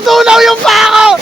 natutunaw yung paa ko!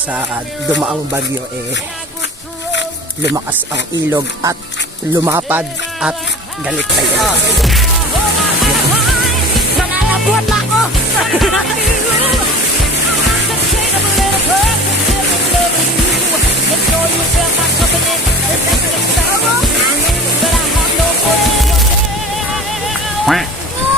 Sa dumaang bagyo lumakas ang ilog at lumapad at galit na galit. Nangalabot na ako!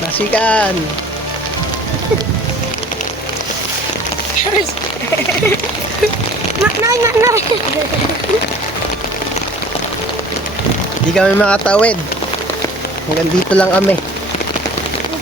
Nasikan! Hindi kami makatawid. Hanggang dito lang kami.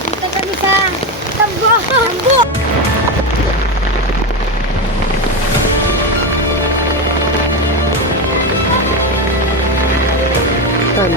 Dito kami sa tambo! Tambo! Saan?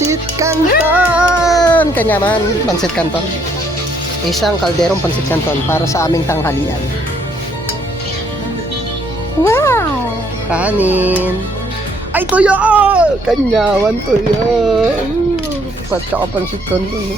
Pansit Canton! Kanyaman, pansit Canton. Isang kalderong pansit Canton para sa aming tanghalian. Wow! Kanin. Ay, tuyo! Kanyaman, tuyo. Patsaka pansit Canton.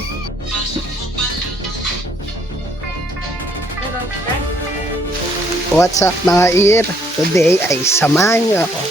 What's up mga ear? Today ay samahan niyo ako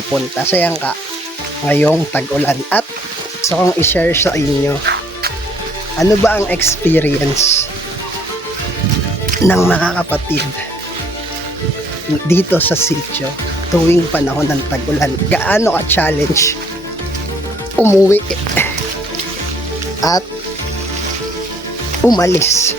papunta sa Yangka ngayong tag-ulan at gusto kong i-share sa inyo ano ba ang experience ng mga kapatid dito sa sitio tuwing panahon ng tag-ulan. Gaano ka-challenge umuwi at umalis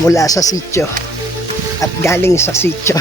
mula sa sitio at galing sa sitio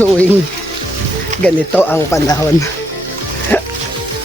tuwing ganito ang panahon.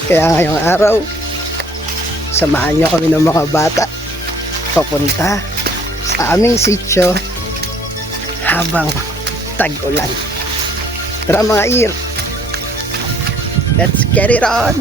Kaya ngayong araw samahan niyo kami ng mga bata papunta sa aming sitio habang tag-ulan. Tara mga ear, let's get it on.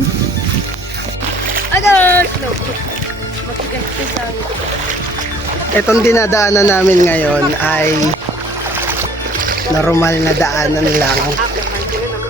Agad! Itong dinadaanan namin ngayon ay normal na daanan lang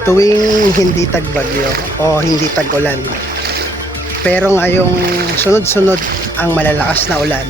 tuwing hindi tagbagyo o hindi tag-ulan. Pero ngayong sunod-sunod ang malalakas na ulan,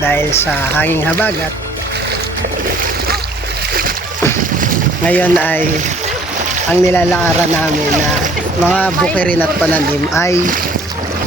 dahil sa hanging habagat. Ngayon ay ang nilalakaran namin na mga bukirin at pananim ay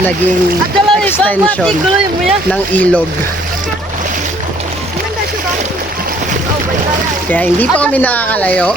naging extension ng ilog. Kaya hindi pa kami nakakalayo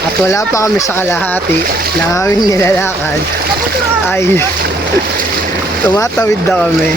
at wala pa kami sa kalahati ng aming nilalakad ay tumatawid na kami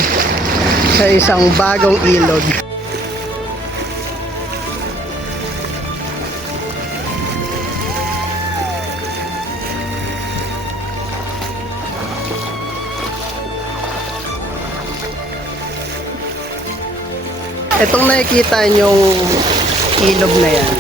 sa isang bagong ilog. Itong nakikita nyong ilog na yan,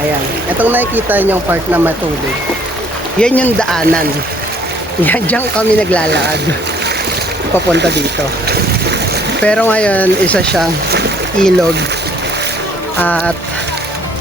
ayan, itong nakikita nyong part na matubig, yan yung daanan. Yan, diyan kami naglalakad papunta dito. Pero ngayon, isa siyang ilog at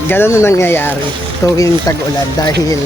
ganun na nangyayari tuwing tag-ulan dahil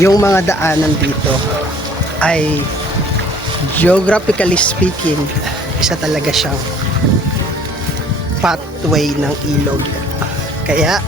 yung mga daanan dito ay geographically speaking, isa talaga siyang pathway ng ilog. Kaya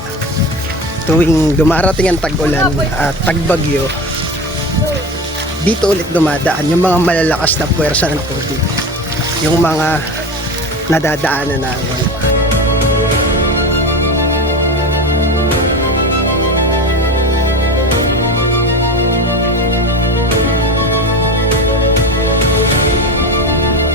tuwing dumarating ang tag-ulan at tagbagyo, dito ulit dumadaan yung mga malalakas na puwersa ng tubig, yung mga nadadaanan namin.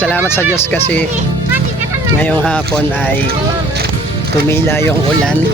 Salamat sa Diyos kasi ngayong hapon ay tumila yung ulan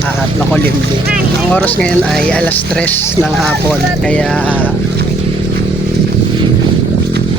at makulimlim. Ang oras ngayon ay 3:00 ng hapon, kaya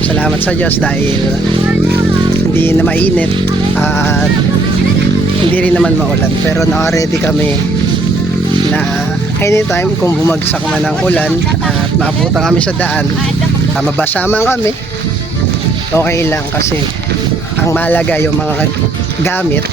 salamat sa Diyos dahil hindi na mainit at hindi rin naman maulan, pero naka-ready kami na anytime kung bumagsak man ang ulan at maabutan kami sa daan, mabasa man kami, okay lang kasi ang mahalaga yung mga gamit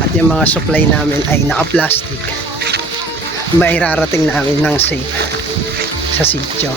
at yung mga supply namin ay naka-plastic. Mairarating namin ng safe sa sitio.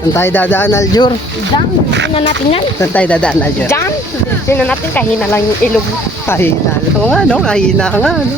Saan tayo dadaan, Aljur? Diyan, sino natin yan? Saan tayo dadaan, Aljur? Diyan, sino natin kahina lang yung ilog. Kahina. Oo nga, no? Kahina nga, no?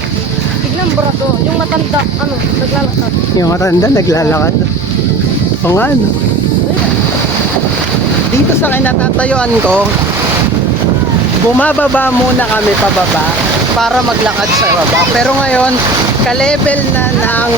Tignan brato, yung matanda, naglalakad. Yung matanda, naglalakad. Oo nga, no? Dito sa kinatatayuan ko, bumababa muna kami pababa para maglakad sa baba. Pero ngayon, ka-level na ng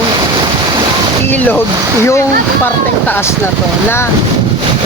ilog yung parteng taas na to na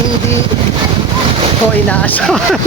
hindi ko inaasahan.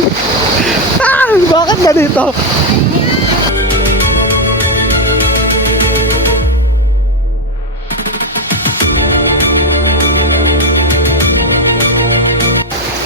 Bakit na dito?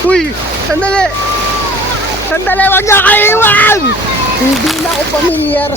Uy! Sandali! Sandali! Huwag niyo kaiwan! Hindi na ako pamilyar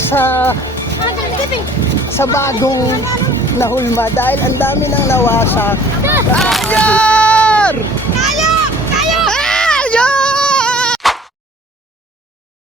sa bagong nahulma dahil ang dami nang nawasak. Ayan!